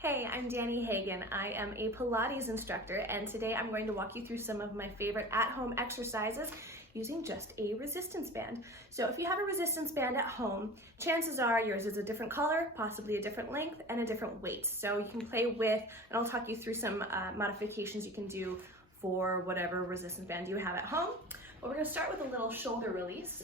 Hey, I'm Dani Hagan. I am a Pilates instructor, and today I'm going to walk you through some of my favorite at-home exercises using just a resistance band. So if you have a resistance band at home, chances are yours is a different color, possibly a different length, and a different weight. So you can play with, and I'll talk you through some modifications you can do for whatever resistance band you have at home. But we're going to start with a little shoulder release.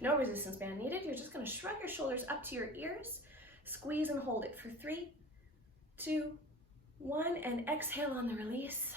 No resistance band needed. You're just going to shrug your shoulders up to your ears, squeeze and hold it for 3, 2, 1, and exhale on the release.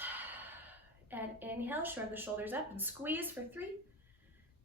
And inhale, shrug the shoulders up and squeeze for 3,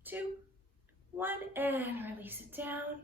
2, 1, and release it down.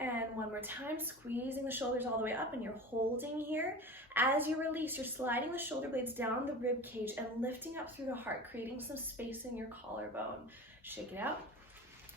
And one more time, squeezing the shoulders all the way up, and you're holding here. As you release, you're sliding the shoulder blades down the rib cage and lifting up through the heart, creating some space in your collarbone. Shake it out.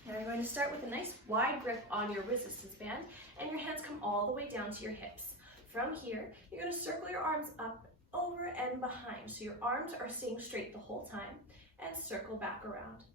Now you're going to start with a nice wide grip on your resistance band, and your hands come all the way down to your hips. From here, you're going to circle your arms up, over, and behind. So your arms are staying straight the whole time, and circle back around.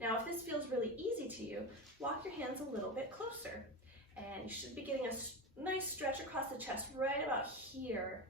Now, if this feels really easy to you, walk your hands a little bit closer. And you should be getting a nice stretch across the chest right about here.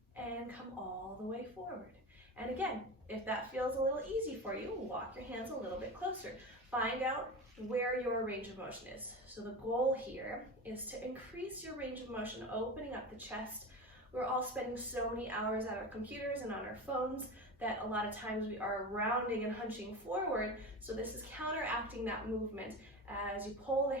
And come all the way forward. And again, if that feels a little easy for you, walk your hands a little bit closer. Find out where your range of motion is. So the goal here is to increase your range of motion, opening up the chest. We're all spending so many hours at our computers and on our phones that a lot of times we are rounding and hunching forward. So this is counteracting that movement. As you pull the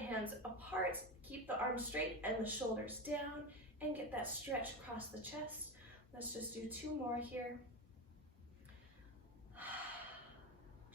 hands apart, keep the arms straight and the shoulders down, and get that stretch across the chest. Let's just do 2 more here.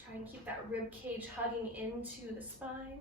Try and keep that rib cage hugging into the spine.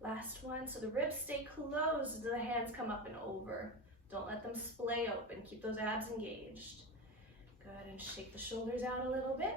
Last one. So the ribs stay closed, the hands come up and over. Don't let them splay open. Keep those abs engaged. Good, and shake the shoulders out a little bit.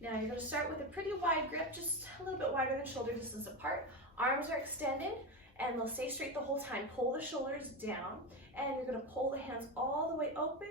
Now you're going to start with a pretty wide grip, just a little bit wider than shoulder distance apart. Arms are extended, and they'll stay straight the whole time. Pull the shoulders down, and you're going to pull the hands all the way open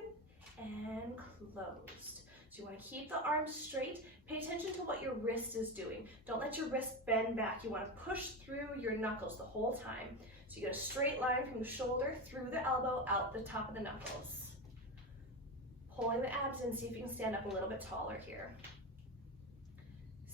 and closed. So you want to keep the arms straight. Pay attention to what your wrist is doing. Don't let your wrist bend back. You want to push through your knuckles the whole time. So you get a straight line from the shoulder through the elbow, out the top of the knuckles. Pulling the abs in, see if you can stand up a little bit taller here.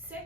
6,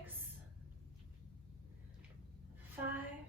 5,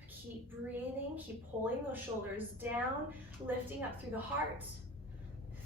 keep breathing, keep pulling those shoulders down, lifting up through the heart.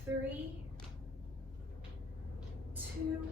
3, 2,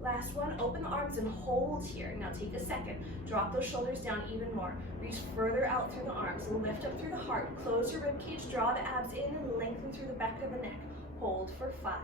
last one, open the arms and hold here. Now take a second, drop those shoulders down even more. Reach further out through the arms, lift up through the heart, close your rib cage, draw the abs in and lengthen through the back of the neck. Hold for 5,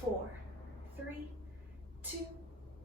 4, 3, 2,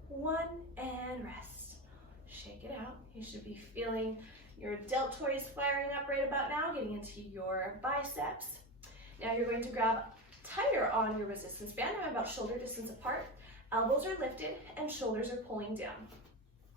1, and rest. Shake it out. You should be feeling your deltoids firing up right about now, getting into your biceps. Now you're going to grab tighter on your resistance band. I'm about shoulder distance apart. Elbows are lifted and shoulders are pulling down.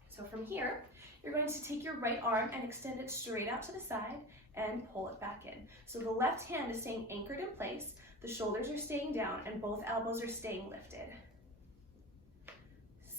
So from here, you're going to take your right arm and extend it straight out to the side and pull it back in. So the left hand is staying anchored in place, the shoulders are staying down, and both elbows are staying lifted.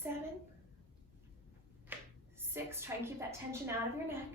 7, 6, try and keep that tension out of your neck.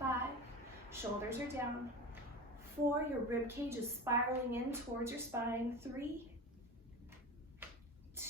5, shoulders are down. 4, your rib cage is spiraling in towards your spine. 3,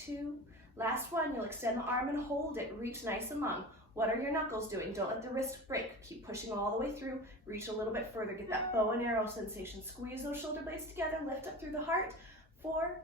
2, last one, you'll extend the arm and hold it. Reach nice and long. What are your knuckles doing? Don't let the wrist break. Keep pushing all the way through. Reach a little bit further. Get that bow and arrow sensation. Squeeze those shoulder blades together. Lift up through the heart. 4,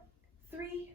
3,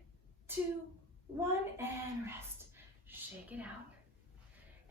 2, 1, and rest. Shake it out.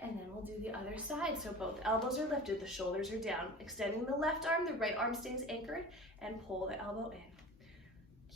And then we'll do the other side. So both elbows are lifted, the shoulders are down. Extending the left arm, the right arm stays anchored, and pull the elbow in.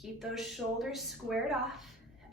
Keep those shoulders squared off.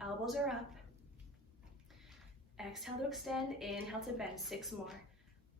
Elbows are up. Exhale to extend, inhale to bend. 6 more.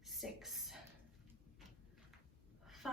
6, 5,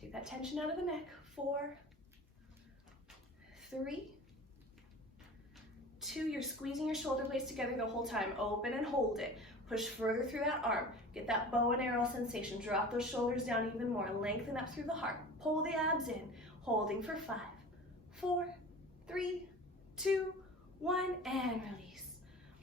take that tension out of the neck. 4, 3, 2, you're squeezing your shoulder blades together the whole time. Open and hold it. Push further through that arm. Get that bow and arrow sensation. Drop those shoulders down even more. Lengthen up through the heart. Pull the abs in. Holding for 5, 4, 3, 2, 1, and release.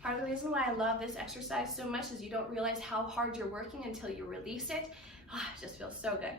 Part of the reason why I love this exercise so much is you don't realize how hard you're working until you release it. It just feels so good.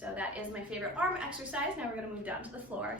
So that is my favorite arm exercise. Now we're gonna move down to the floor.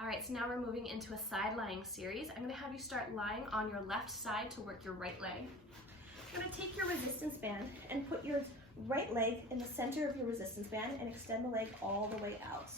All right, so now we're moving into a side lying series. I'm gonna have you start lying on your left side to work your right leg. You're gonna take your resistance band and put your right leg in the center of your resistance band and extend the leg all the way out.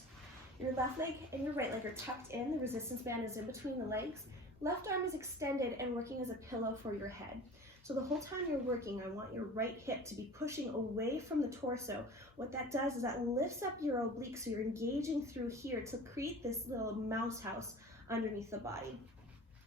Your left leg and your right leg are tucked in. The resistance band is in between the legs. Left arm is extended and working as a pillow for your head. So the whole time you're working, I want your right hip to be pushing away from the torso. What that does is that lifts up your obliques, so you're engaging through here to create this little mouse house underneath the body.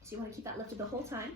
So you want to keep that lifted the whole time.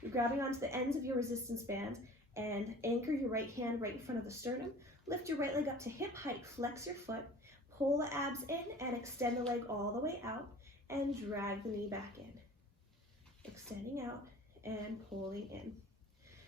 You're grabbing onto the ends of your resistance band and anchor your right hand right in front of the sternum. Lift your right leg up to hip height, flex your foot, pull the abs in and extend the leg all the way out and drag the knee back in. Extending out and pulling in.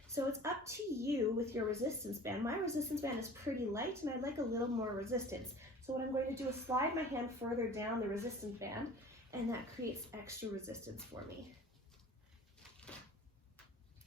So it's up to you with your resistance band. My resistance band is pretty light and I'd like a little more resistance. So what I'm going to do is slide my hand further down the resistance band and that creates extra resistance for me.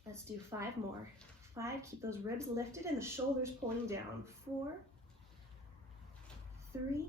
Let's do 5 more. 5, keep those ribs lifted and the shoulders pulling down. 4, 3,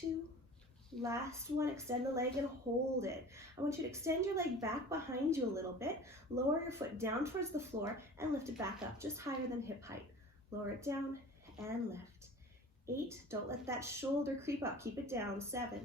2, last one, extend the leg and hold it. I want you to extend your leg back behind you a little bit, lower your foot down towards the floor and lift it back up, just higher than hip height. Lower it down and lift. 8, don't let that shoulder creep up, keep it down. 7,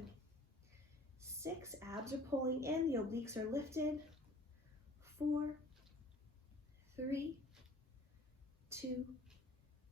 6, abs are pulling in, the obliques are lifted. 4, 3, 2,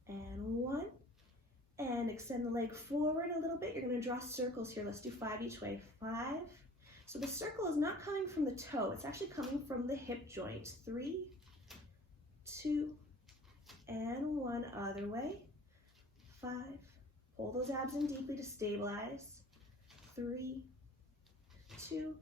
and 1. And extend the leg forward a little bit. You're going to draw circles here. Let's do 5 each way. 5. So the circle is not coming from the toe. It's actually coming from the hip joint. 3, 2, and 1. Other way. 5. Pull those abs in deeply to stabilize. 3, 2,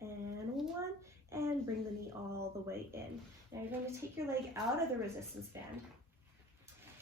and 1. And bring the knee all the way in. Now you're going to take your leg out of the resistance band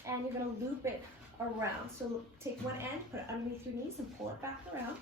and you're going to loop it around. So take one end, put it underneath your knees and pull it back around.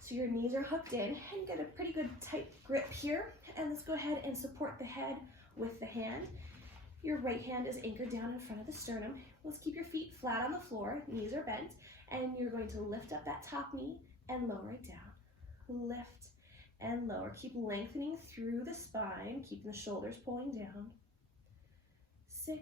So your knees are hooked in and get a pretty good tight grip here. And let's go ahead and support the head with the hand. Your right hand is anchored down in front of the sternum. Let's keep your feet flat on the floor, knees are bent, and you're going to lift up that top knee and lower it down. Lift and lower. Keep lengthening through the spine, keeping the shoulders pulling down. 6,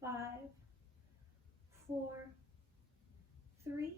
5, 4, 3,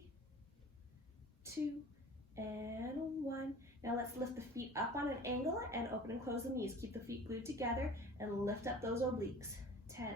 2, and 1. Now let's lift the feet up on an angle and open and close the knees. Keep the feet glued together and lift up those obliques. 10,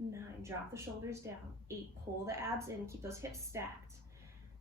9, drop the shoulders down. 8, pull the abs in, keep those hips stacked.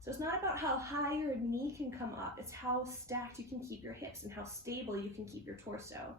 So it's not about how high your knee can come up, it's how stacked you can keep your hips and how stable you can keep your torso.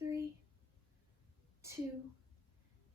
3, 2,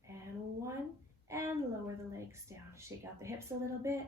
and 1, and lower the legs down. Shake out the hips a little bit,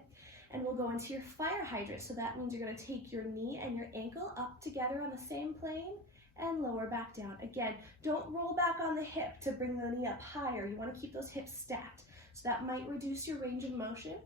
and we'll go into your fire hydrant. So that means you're going to take your knee and your ankle up together on the same plane and lower back down. Again, don't roll back on the hip to bring the knee up higher. You want to keep those hips stacked. So that might reduce your range of motion.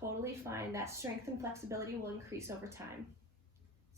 Totally fine. That strength and flexibility will increase over time.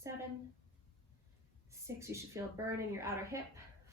7, 6, you should feel a burn in your outer hip.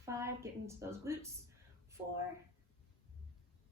5, get into those glutes. 4,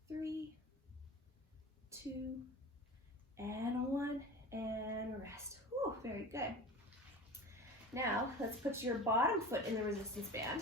3, 2, and 1, and rest. Whew, very good. Now, let's put your bottom foot in the resistance band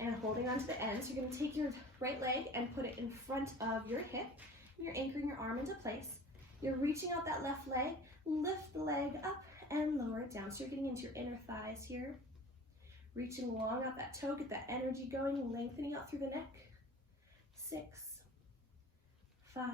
and holding onto the ends. You're going to take your right leg and put it in front of your hip. You're anchoring your arm into place. You're reaching out that left leg, lift the leg up and lower it down. So you're getting into your inner thighs here. Reaching long out that toe, get that energy going, lengthening out through the neck. 6, 5,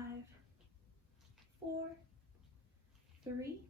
4, 3,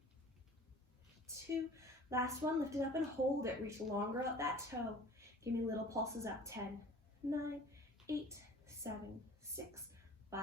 2. Last one, lift it up and hold it. Reach longer out that toe. Give me little pulses up. 10, 9, 8, 7, 6, 5,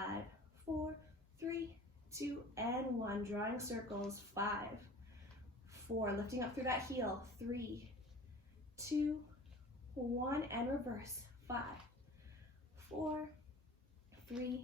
4, 3, 2, and 1. Drawing circles. 5, 4. Lifting up through that heel. 3, 2, 1, and reverse. 5, 4, 3,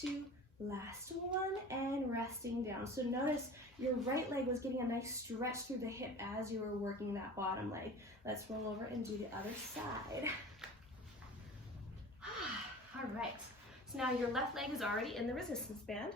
2. Last one, and resting down. So notice your right leg was getting a nice stretch through the hip as you were working that bottom leg. Let's roll over and do the other side. All right, so now your left leg is already in the resistance band.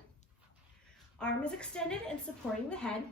Arm is extended and supporting the head.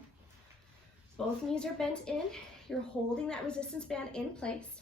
Both knees are bent in. You're holding that resistance band in place.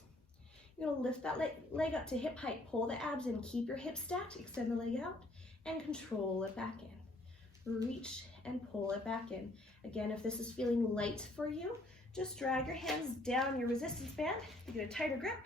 You're gonna lift that leg up to hip height, pull the abs in, keep your hips stacked, extend the leg out, and control it back in. Reach and pull it back in. Again, if this is feeling light for you, just drag your hands down your resistance band to get a tighter grip,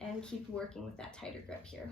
and keep working with that tighter grip here.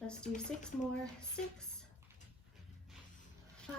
Let's do 6 more. 6, 5,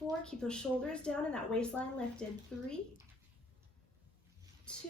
4. Keep those shoulders down and that waistline lifted. 3, 2.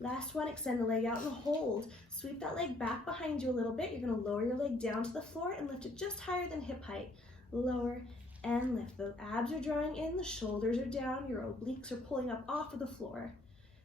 Last one, extend the leg out and hold. Sweep that leg back behind you a little bit. You're gonna lower your leg down to the floor and lift it just higher than hip height. Lower and lift. The abs are drawing in, the shoulders are down, your obliques are pulling up off of the floor.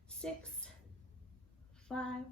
6, 5,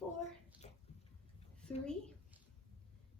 4, 3,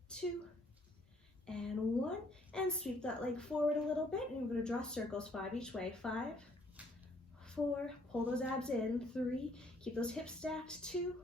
2, and 1. And sweep that leg forward a little bit, and you're gonna draw circles, 5 each way. 5, 4, pull those abs in. 3, keep those hips stacked. 2,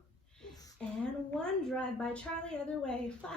and 1. Drive by Charlie, other way. 5,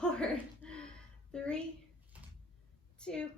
4, 3, 2,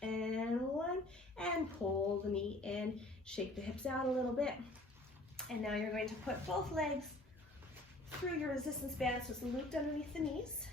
and 1. And pull the knee in, shake the hips out a little bit. And now you're going to put both legs through your resistance band, so it's looped underneath the knees.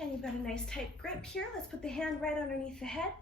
And you've got a nice tight grip here. Let's put the hand right underneath the head.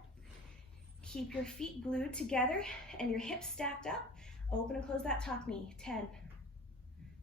Keep your feet glued together and your hips stacked up. Open and close that top knee. 10,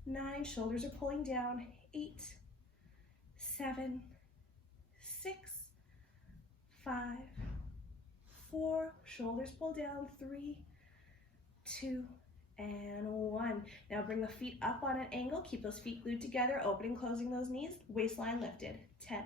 9, shoulders are pulling down. 8, 7, 6, 5, 4, shoulders pull down. 3, 2, and 1. Now bring the feet up on an angle. Keep those feet glued together, opening and closing those knees. Waistline lifted. 10,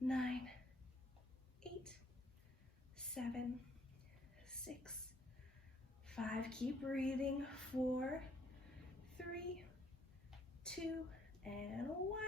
9, 8, 7, 6, 5. Keep breathing. 4, 3, 2, and 1.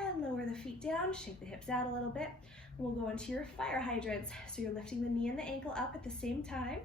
And lower the feet down. Shake the hips out a little bit. We'll go into your fire hydrants. So you're lifting the knee and the ankle up at the same time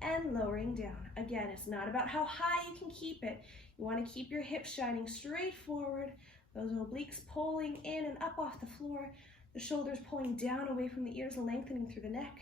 and lowering down. Again, it's not about how high you can keep it. You want to keep your hips shining straight forward. Those obliques pulling in and up off the floor. The shoulders pulling down away from the ears, lengthening through the neck.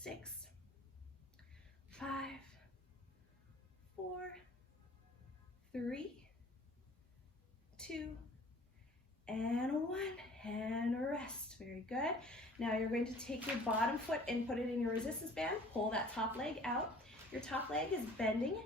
6, 5, 4, 3, 2, and 1. And rest. Very good. Now you're going to take your bottom foot and put it in your resistance band. Pull that top leg out. Your top leg is bending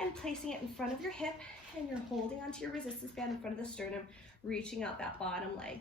and placing it in front of your hip, and you're holding onto your resistance band in front of the sternum, reaching out that bottom leg.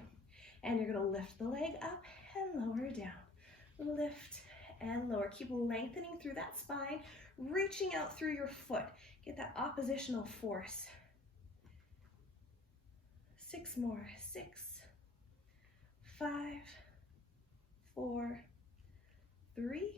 And you're going to lift the leg up and lower down. Lift and lower. Keep lengthening through that spine, reaching out through your foot. Get that oppositional force. 6 more. 6, 5, 4, 3,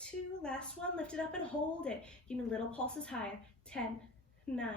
2. Last one. Lift it up and hold it. Give me little pulses higher. 10, 9,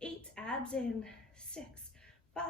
8. Abs in. 6, 5,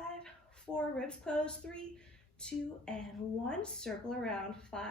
4. Ribs closed. 3, 2, and 1. Circle around. 5,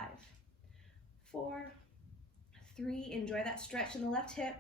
4, 3. Enjoy that stretch in the left hip.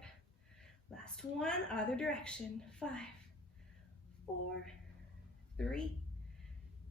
Last one. Other direction. 5, 4, 3,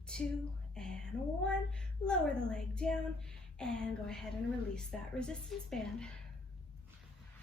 2, and 1. Lower the leg down and go ahead and release that resistance band.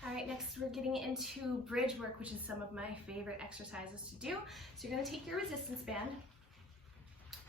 All right, next we're getting into bridge work, which is some of my favorite exercises to do. So you're gonna take your resistance band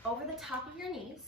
over the top of your knees,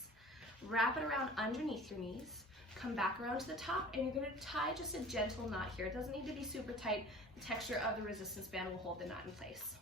wrap it around underneath your knees, come back around to the top, and you're gonna tie just a gentle knot here. It doesn't need to be super tight. The texture of the resistance band will hold the knot in place.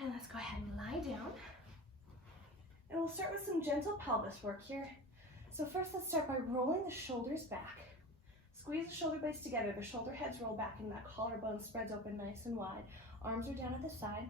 And let's go ahead and lie down. And we'll start with some gentle pelvis work here. So first, let's start by rolling the shoulders back. Squeeze the shoulder blades together. The shoulder heads roll back and that collarbone spreads open nice and wide. Arms are down at the side.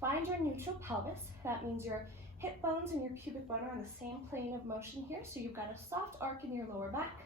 Find your neutral pelvis. That means your hip bones and your pubic bone are on the same plane of motion here. So you've got a soft arc in your lower back.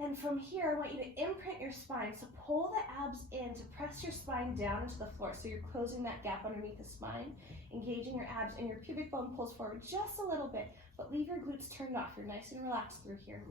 And from here, I want you to imprint your spine. So pull the abs in to press your spine down into the floor. So you're closing that gap underneath the spine, engaging your abs, and your pubic bone pulls forward just a little bit, but leave your glutes turned off. You're nice and relaxed through here.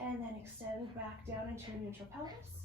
And then extend back down into your neutral pelvis.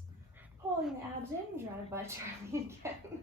Pulling the abs in, drive by Charlie again.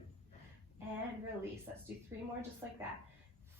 And release. Let's do 3 more just like that.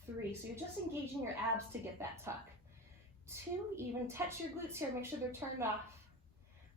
3. So you're just engaging your abs to get that tuck. 2, even touch your glutes here. Make sure they're turned off.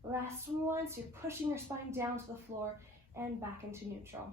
Last one. So you're pushing your spine down to the floor and back into neutral.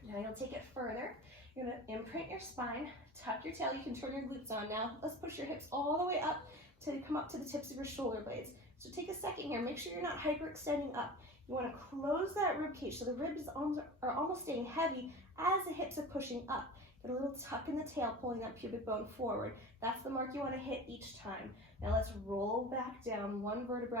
Now you'll take it further. You're going to imprint your spine, tuck your tail. You can turn your glutes on now. Let's push your hips all the way up till you come up to the tips of your shoulder blades. So take a second here. Make sure you're not hyperextending up. You want to close that rib cage so the ribs are almost staying heavy as the hips are pushing up. Get a little tuck in the tail, pulling that pubic bone forward. That's the mark you want to hit each time. Now let's roll back down 1 vertebra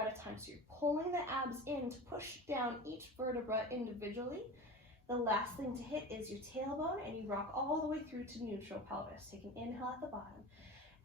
at a time. So you're pulling the abs in to push down each vertebra individually. The last thing to hit is your tailbone, and you rock all the way through to neutral pelvis. Take an inhale at the bottom.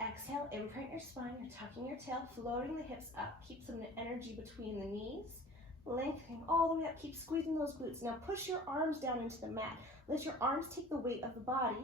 Exhale, imprint your spine. You're tucking your tail, floating the hips up. Keep some energy between the knees. Lengthening all the way up. Keep squeezing those glutes. Now push your arms down into the mat. Let your arms take the weight of the body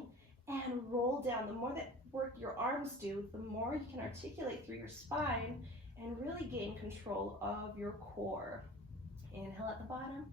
and roll down. The more that work your arms do, the more you can articulate through your spine and really gain control of your core. Inhale at the bottom.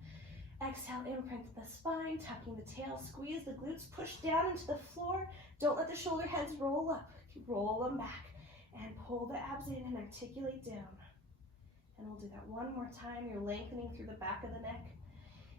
Exhale, imprint the spine, tucking the tail, squeeze the glutes, push down into the floor. Don't let the shoulder heads roll up. Roll them back and pull the abs in and articulate down. And we'll do that 1 more time. You're lengthening through the back of the neck.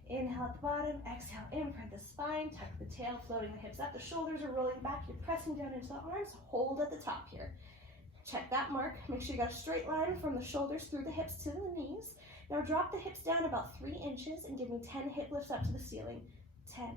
Inhale at the bottom. Exhale, imprint the spine, tuck the tail, floating the hips up. The shoulders are rolling back. You're pressing down into the arms. Hold at the top here. Check that mark. Make sure you got a straight line from the shoulders through the hips to the knees. Now drop the hips down about 3 inches and give me 10 hip lifts up to the ceiling. 10,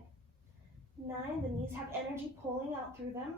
9, the knees have energy pulling out through them.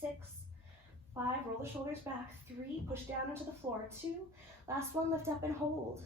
6, 5, roll the shoulders back. 3, push down into the floor. 2, last one, lift up and hold.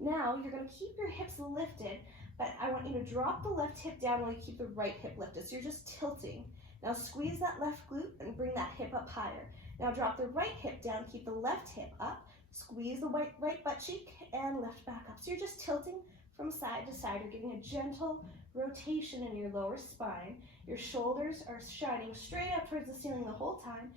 Now you're going to keep your hips lifted, but I want you to drop the left hip down while you keep the right hip lifted. So you're just tilting. Now squeeze that left glute and bring that hip up higher. Now drop the right hip down, keep the left hip up, squeeze the right butt cheek and lift back up. So you're just tilting from side to side. You're getting a gentle rotation in your lower spine. Your shoulders are shining straight up towards the ceiling the whole time,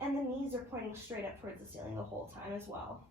and the knees are pointing straight up towards the ceiling the whole time as well.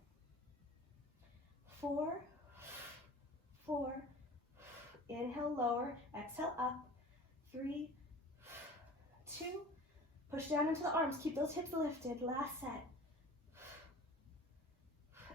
4, 4, inhale, lower, exhale, up. 3, 2, push down into the arms, keep those hips lifted. Last set.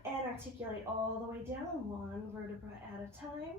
And articulate all the way down, 1 vertebra at a time.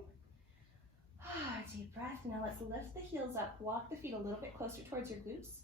Deep breath. Now let's lift the heels up. Walk the feet a little bit closer towards your glutes.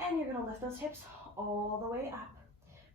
And you're going to lift those hips all the way up.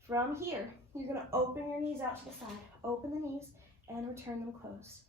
From here, you're going to open your knees out to the side. Open the knees and return them close.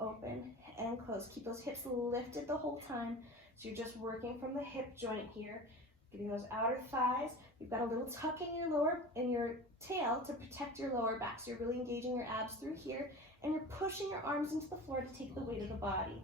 Open and close. Keep those hips lifted the whole time. So you're just working from the hip joint here. Getting those outer thighs. You've got a little tuck in your tail to protect your lower back. So you're really engaging your abs through here, and you're pushing your arms into the floor to take the weight of the body.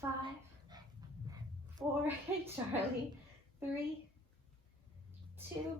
5, 4, Charlie, 3, 2,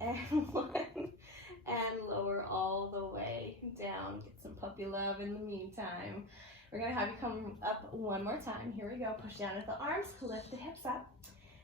and 1, and lower all the way down. Get some puppy love in the meantime. We're going to have you come up 1 more time. Here we go. Push down with the arms, lift the hips up.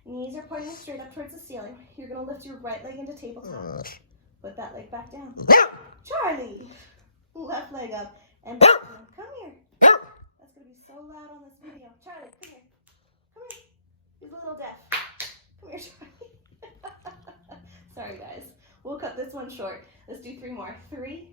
Knees are pointing straight up towards the ceiling. You're going to lift your right leg into tabletop. Put that leg back down. Charlie! Left leg up and back down. Come here. That's going to be so loud on this video. Charlie, come here. Come here. He's a little deaf. Come here, Charlie. Sorry, guys. We'll cut this one short. Let's do 3 more. 3.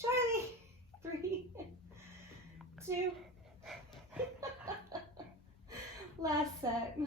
Charlie! 3. 2. Last set.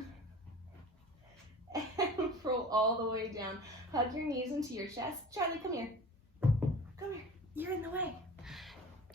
And roll all the way down. Hug your knees into your chest. Charlie, come here. Come here. You're in the way.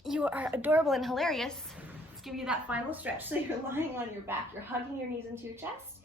You are adorable and hilarious. Let's give you that final stretch. So you're lying on your back. You're hugging your knees into your chest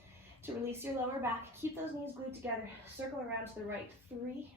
to release your lower back. Keep those knees glued together. Circle around to the right. 3,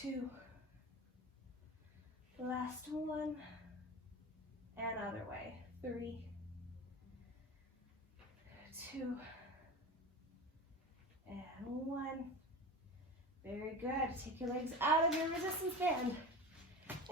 2, last one, and other way. 3, 2, and 1. Very good. Take your legs out of your resistance band.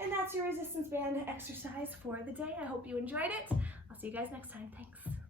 And that's your resistance band exercise for the day. I hope you enjoyed it. I'll see you guys next time. Thanks.